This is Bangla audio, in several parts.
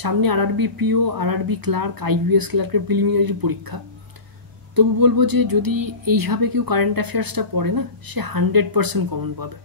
সামনে RRB PO, RRB clerk, IBPS ক্লার্কের প্রিলিমিনারি পরীক্ষা। তবু বলবো যে যদি এইভাবে কেউ কারেন্ট অ্যাফেয়ার্সটা পড়ে না, সে 100% কমন পাবে।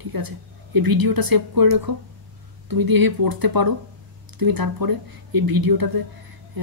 ঠিক আছে, এই ভিডিওটা সেভ করে রেখো, তুমি যদি এভাবে পড়তে পারো, তুমি তারপরে এই ভিডিওটাতে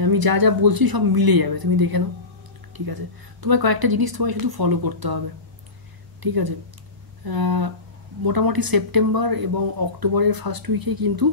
আমি যা যা বলছি সব মিলে যাবে, তুমি দেখে নাও। ঠিক আছে, তোমায় কয়েকটা জিনিস তোমায় শুধু ফলো করতে হবে। ঠিক আছে, মোটামুটি সেপ্টেম্বর এবং অক্টোবরের ফার্স্ট উইকে কিন্তু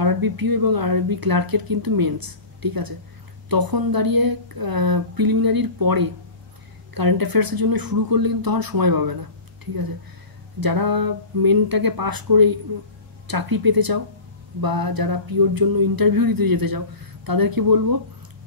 আরআরবি পিও এবং আরআরবি ক্লার্কের কিন্তু মেন্স। ঠিক আছে, তখন দাঁড়িয়ে প্রিলিমিনারির পরে কারেন্ট অ্যাফেয়ার্সের জন্য শুরু করলে কিন্তু তখন সময় পাবে না। ঠিক আছে, যারা মেনটাকে পাস করে চাকরি পেতে চাও বা যারা পিওর জন্য ইন্টারভিউ দিতে যেতে চাও, তাদেরকে বলবো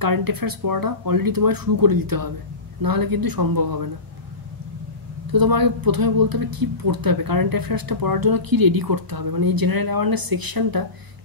কারেন্ট অ্যাফেয়ার্স পড়াটা অলরেডি তোমায় শুরু করে দিতে হবে, নাহলে কিন্তু সম্ভব হবে না। তো তোমাকে প্রথমে বলতে হবে কী পড়তে হবে, কারেন্ট অ্যাফেয়ার্সটা পড়ার জন্য কী রেডি করতে হবে, মানে এই জেনারেল অ্যাওয়ারনেস সেকশনটা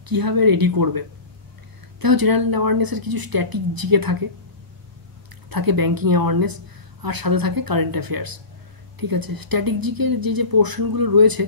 কীভাবে রেডি করবে। দেখো, জেনারেল অ্যাওয়ারনেসের কিছু স্ট্যাটিক জিকে থাকে ব্যাঙ্কিং অ্যাওয়ারনেস, আর সাথে থাকে কারেন্ট অ্যাফেয়ার্স। ঠিক আছে, স্ট্যাটিক জিকের যে পোর্শনগুলো রয়েছে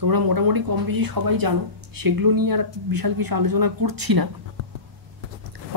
তোমরা মোটামুটি কম বেশি সবাই জানো, সেগুলো নিয়ে আর বিশাল কিছু আলোচনা করছি না।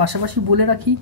পাশাপাশি বলে রাখি,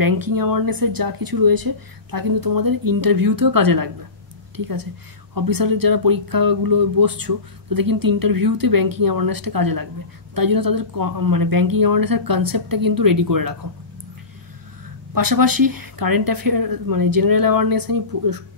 ব্যাঙ্কিং অ্যাওয়ারনেসের যা কিছু রয়েছে তা কিন্তু তোমাদের ইন্টারভিউতেও কাজে লাগবে। ঠিক আছে, অফিসারের যারা পরীক্ষাগুলো বসছো তাদের কিন্তু ইন্টারভিউতে ব্যাঙ্কিং অ্যাওয়ারনেসটা কাজে লাগবে, তাই জন্য তাদের মানে ব্যাঙ্কিং অ্যাওয়ারনেসের কনসেপ্টটা কিন্তু রেডি করে রাখো। পাশাপাশি কারেন্ট অ্যাফেয়ার মানে জেনারেল অ্যাওয়ারনেস আমি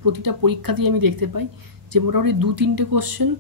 প্রতিটা পরীক্ষাতেই আমি দেখতে পাই যে মোটামুটি 2-3টে কোশ্চেন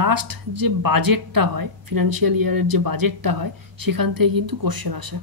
লাস্ট যে বাজেটটা হয়, ফিনান্সিয়াল ইয়ারের যে বাজেটটা হয়, সেখান থেকে কিন্তু কোশ্চেন আসে।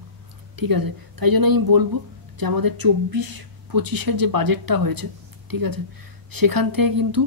ঠিক আছে, তাই জন্য আমি বলবো যে আমাদের 24-25-এর যে বাজেটটা হয়েছে, ঠিক আছে, সেখান থেকে কিন্তু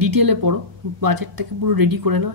ডিটেলে পড়ো, বাজেটটাকে পুরো রেডি করে নাও।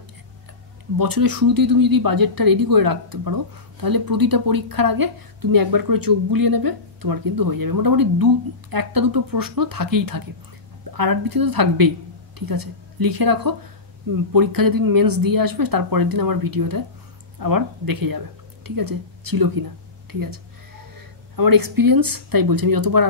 বছরের শুরুতেই তুমি যদি বাজেটটা রেডি করে রাখতে পারো, তাহলে প্রতিটা পরীক্ষার আগে তুমি একবার করে চোখ বুলিয়ে নেবে, তোমার কিন্তু হয়ে যাবে। মোটামুটি 1-2 প্রশ্ন থাকে, আরআরবিতে তো থাকবেই। ঠিক আছে, লিখে রাখো, পরীক্ষা যেদিন মেন্স দিয়ে আসবে তারপরের দিন আমার ভিডিওতে আবার দেখে যাবে। ঠিক আছে, ছিল কি না। ঠিক আছে, আমার এক্সপিরিয়েন্স তাই বলছি, আমি যতবার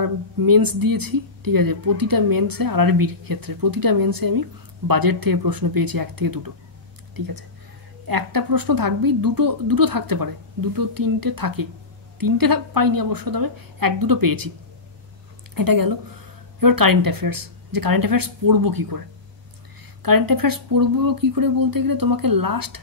মেন্স দিয়েছি, ঠিক আছে, প্রতিটা মেন্সে আরআরবির ক্ষেত্রে প্রতিটা মেন্সে আমি বাজেট থেকে প্রশ্ন পেয়েছি 1 থেকে 2। ঠিক আছে, একটা প্রশ্ন থাকবেই, দুটো থাকতে পারে, 2-3টে থাকে, 3টে পাইনি অবশ্য, তবে 1-2 পেয়েছি। এটা গেল। এবার কারেন্ট অ্যাফেয়ার্স, যে কারেন্ট অ্যাফেয়ার্স পড়বো কী করে। কারেন্ট অ্যাফেয়ার্স পড়বো কী করে বলতে গেলে তোমাকে লাস্ট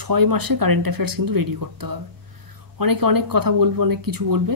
6 মাসে কারেন্ট অ্যাফেয়ার্স কিন্তু রেডি করতে হবে। অনেকে অনেক কথা বলবে, অনেক কিছু বলবে,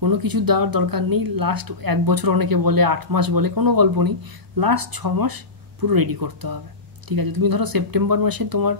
কোনো কিছু দেওয়ার দরকার নেই। লাস্ট 1 বছর অনেকে বলে, 8 মাস বলে, কোনো গল্প নেই। লাস্ট 6 মাস পুরো রেডি করতে হবে। ঠিক আছে, তুমি ধরো সেপ্টেম্বর মাসে তোমার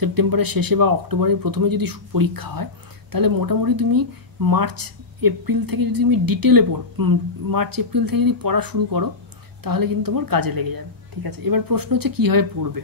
সেপ্টেম্বরের শেষে বা অক্টোবরের প্রথমে যদি পরীক্ষা হয়, তাহলে মোটামুটি তুমি মার্চ এপ্রিল থেকে যদি তুমি ডিটেলে মার্চ এপ্রিল থেকে যদি পড়া শুরু করো, তাহলে কিন্তু তোমার কাজে লেগে যাবে। ঠিক আছে, এবার প্রশ্ন হচ্ছে কীভাবে পড়বে।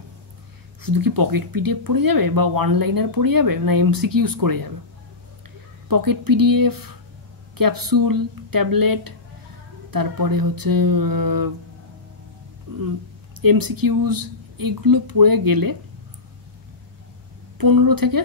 শুধু কি পকেট পিডিএফ পড়ে যাবে বা ওয়ান লাইনার পড়ে যাবে, না এমসিকিউস করে যাবে। পকেট পিডিএফ, ক্যাপসুল, ট্যাবলেট, তারপরে হচ্ছে এমসিকিউজ, এগুলো পড়ে গেলে 15 থেকে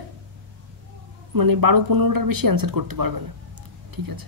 মানে 12-15টার বেশি অ্যান্সার করতে পারবে না। ঠিক আছে,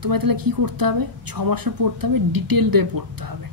তোমায় তাহলে কী করতে হবে, 6 মাসে পড়তে হবে, ডিটেল দিয়ে পড়তে হবে।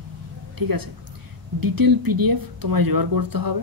ঠিক আছে, ডিটেল পিডিএফ তোমায় জোগাড় করতে হবে,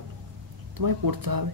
তোমায় পড়তে হবে।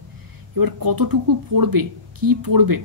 এবার কতটুকু পড়বে, কি পড়বে,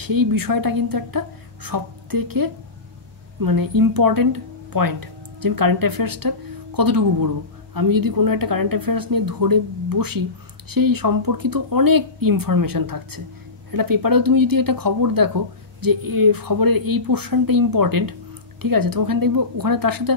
সেই বিষয়টা কিন্তু একটা সবথেকে মানে ইম্পর্টেন্ট পয়েন্ট, যে কারেন্ট অ্যাফেয়ার্সটা কতটুকু পড়বো। আমি যদি কোনো একটা কারেন্ট অ্যাফেয়ার্স নিয়ে ধরে বসি, সেই সম্পর্কিত অনেক ইনফরমেশান থাকছে। একটা পেপারেও তুমি যদি একটা খবর দেখো যে খবরের এই পোর্শনটা ইম্পর্টেন্ট, ঠিক আছে, তো ওখানে দেখবো ওখানে তার সাথে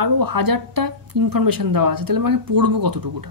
আরও 1000টা ইনফরমেশান দেওয়া আছে, তাহলে আমাকে পড়বো কতটুকুটা।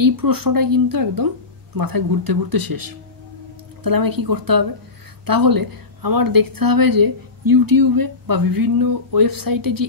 এই প্রশ্নটাই কিন্তু একদম মাথায় ঘুরতে ঘুরতে শেষ। তাহলে আমাকে কী করতে হবে, তাহলে আমার দেখতে হবে যে ইউটিউবে বা বিভিন্ন ওয়েবসাইটে যে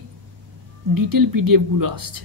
ডিটেল পিডিএফগুলো আসছে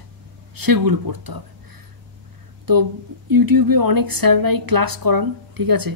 সেগুলো পড়তে হবে। তো ইউটিউবে অনেক স্যাররাই ক্লাস করান, ঠিক আছে,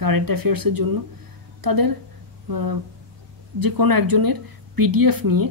কারেন্ট অ্যাফেয়ার্সের জন্য। তাদের যে কোনো একজনের পিডিএফ নিয়ে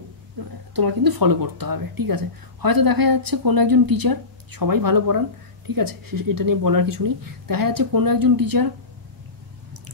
তোমার কিন্তু ফলো করতে হবে। ঠিক আছে, হয়তো দেখা যাচ্ছে কোনো একজন টিচার, সবাই ভালো পড়ান, ঠিক আছে, এটা নিয়ে বলার কিছু নেই। দেখা যাচ্ছে কোনো একজন টিচার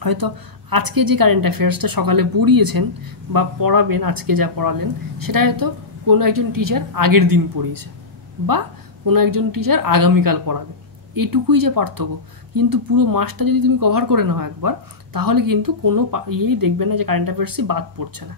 হয়তো আজকে যে কারেন্ট অ্যাফেয়ার্সটা সকালে পড়িয়েছেন বা পড়াবেন, আজকে যা পড়ালেন সেটা হয়তো কোনো একজন টিচার আগের দিন পড়িয়েছে, বা কোনো একজন টিচার আগামীকাল পড়াবে। এইটুকুই যে পার্থক্য, কিন্তু পুরো মাসটা যদি তুমি কভার করে নাও একবার, তাহলে কিন্তু কোনো ইয়েই দেখবে না যে কারেন্ট অ্যাফেয়ার্সই বাদ পড়ছে না।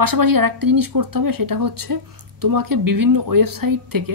পাশাপাশি আর একটা জিনিস করতে হবে, সেটা হচ্ছে তোমাকে বিভিন্ন ওয়েবসাইট থেকে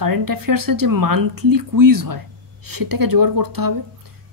কারেন্ট অ্যাফেয়ার্সের যে মান্থলি কুইজ হয় সেটাকে জোগাড় করতে হবে।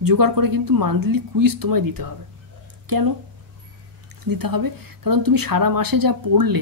জোগাড় করে কিন্তু মান্থলি কুইজ তোমায় দিতে হবে। কেন দিতে হবে? কারণ তুমি সারা মাসে যা পড়লে,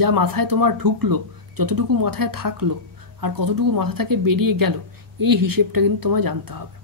যা মাথায় তোমার ঢুকলো, যতটুকু মাথায় থাকলো আর কতটুকু মাথা থেকে বেরিয়ে গেল, এই হিসেবটা কিন্তু তোমায় জানতে হবে।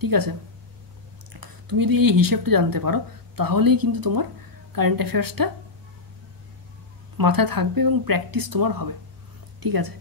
ঠিক আছে? তুমি যদি এই হিসেবটা জানতে পারো, তাহলেই কিন্তু তোমার কারেন্ট অ্যাফেয়ার্সটা মাথায় থাকবে এবং প্র্যাকটিস তোমার হবে। ঠিক আছে?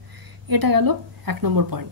এটা গেল 1 নম্বর পয়েন্ট।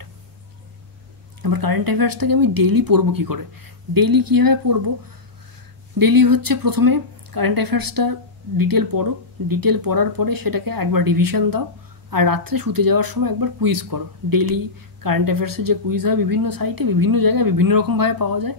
এবার কারেন্ট অ্যাফেয়ার্সটাকে আমি ডেইলি পড়বো কী করে? ডেইলি কীভাবে পড়বো? ডেইলি হচ্ছে প্রথমে কারেন্ট অ্যাফেয়ার্সটা ডিটেল পড়ো, ডিটেল পড়ার পরে সেটাকে একবার রিভিশন দাও, আর রাত্রে শুতে যাওয়ার সময় একবার কুইজ করো। ডেইলি কারেন্ট অ্যাফেয়ার্সের যে কুইজ হয় বিভিন্ন সাইটে, বিভিন্ন জায়গায় বিভিন্ন রকমভাবে পাওয়া যায়,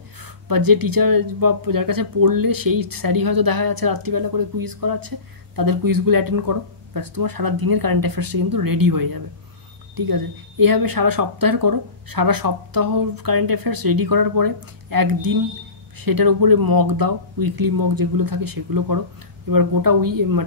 বা যে টিচার বা যার কাছে পড়লে সেই স্যারই হয়তো দেখা যাচ্ছে রাত্রিবেলা করে কুইজ করাচ্ছে, তাদের কুইজগুলো অ্যাটেন্ড করো, ব্যাস তোমার সারা দিনের কারেন্ট অ্যাফেয়ার্সটা কিন্তু রেডি হয়ে যাবে। ঠিক আছে? এইভাবে সারা সপ্তাহের করো। সারা সপ্তাহ কারেন্ট অ্যাফেয়ার্স রেডি করার পরে একদিন সেটার উপরে মক দাও, উইকলি মক যেগুলো থাকে সেগুলো করো। এবার গোটা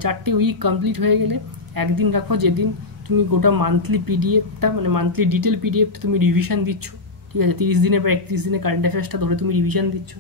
4টে উইক কমপ্লিট হয়ে গেলে একদিন রাখো যেদিন তুমি গোটা মান্থলি পিডিএফটা, মানে মান্থলি ডিটেল পিডিএফটা তুমি রিভিশন দিচ্ছ। ঠিক আছে? 30 দিনের বা 31 দিনের কারেন্ট অ্যাফেয়ার্সটা ধরে তুমি রিভিশন দিচ্ছ,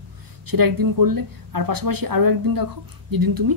সেটা একদিন করলে। আর পাশাপাশি আরও একদিন রাখো যেদিন তুমি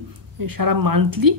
সারা মান্থলি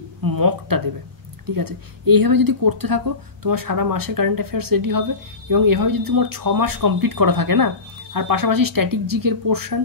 মকটা দেবে। ঠিক আছে? এইভাবে যদি করতে থাকো, তোমার সারা মাসে কারেন্ট অ্যাফেয়ার্স রেডি হবে। এবং এভাবে যদি তোমার 6 মাস কমপ্লিট করা থাকে না, আর পাশাপাশি স্ট্র্যাটেজিকের পোর্শন,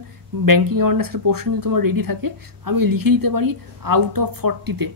ব্যাঙ্কিং অ্যাওয়ারনেসের পোর্শন যদি তোমার রেডি থাকে, আমি লিখে দিতে পারি আউট অফ 40-তে,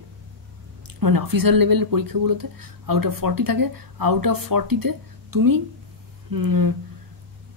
মানে অফিসার লেভেলের পরীক্ষাগুলোতে আউট অফ 40 থাকে, আউট অফ 40-তে তুমি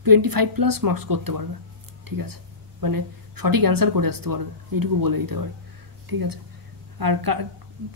25+ মার্কস করতে পারবে। ঠিক আছে? মানে সঠিক অ্যান্সার করে আসতে পারবে, এইটুকু বলে দিতে পারি। ঠিক আছে? আর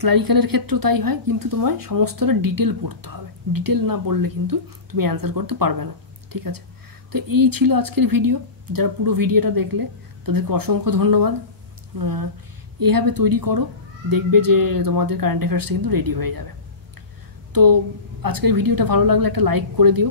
ক্লারিক্যালের ক্ষেত্রেও তাই হয়, কিন্তু তোমায় সমস্তটা ডিটেল পড়তে হবে। ডিটেল না পড়লে কিন্তু তুমি অ্যান্সার করতে পারবে না। ঠিক আছে? তো এই ছিল আজকের ভিডিও। যারা পুরো ভিডিওটা দেখলে তাদেরকে অসংখ্য ধন্যবাদ। এইভাবে তৈরি করো, দেখবে যে তোমাদের কারেন্ট অ্যাফেয়ার্সটা কিন্তু রেডি হয়ে যাবে। তো আজকের ভিডিওটা ভালো লাগলে একটা লাইক করে দিও,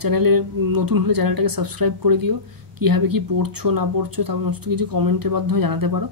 চ্যানেলে নতুন হলে চ্যানেলটাকে সাবস্ক্রাইব করে দিও। কীভাবে কী পড়ছো না পড়ছো তা সমস্ত কিছু কমেন্টের মাধ্যমে জানাতে পারো,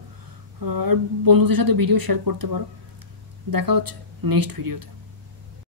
আর বন্ধুদের সাথে ভিডিও শেয়ার করতে পারো। দেখা হচ্ছে নেক্সট ভিডিওতে।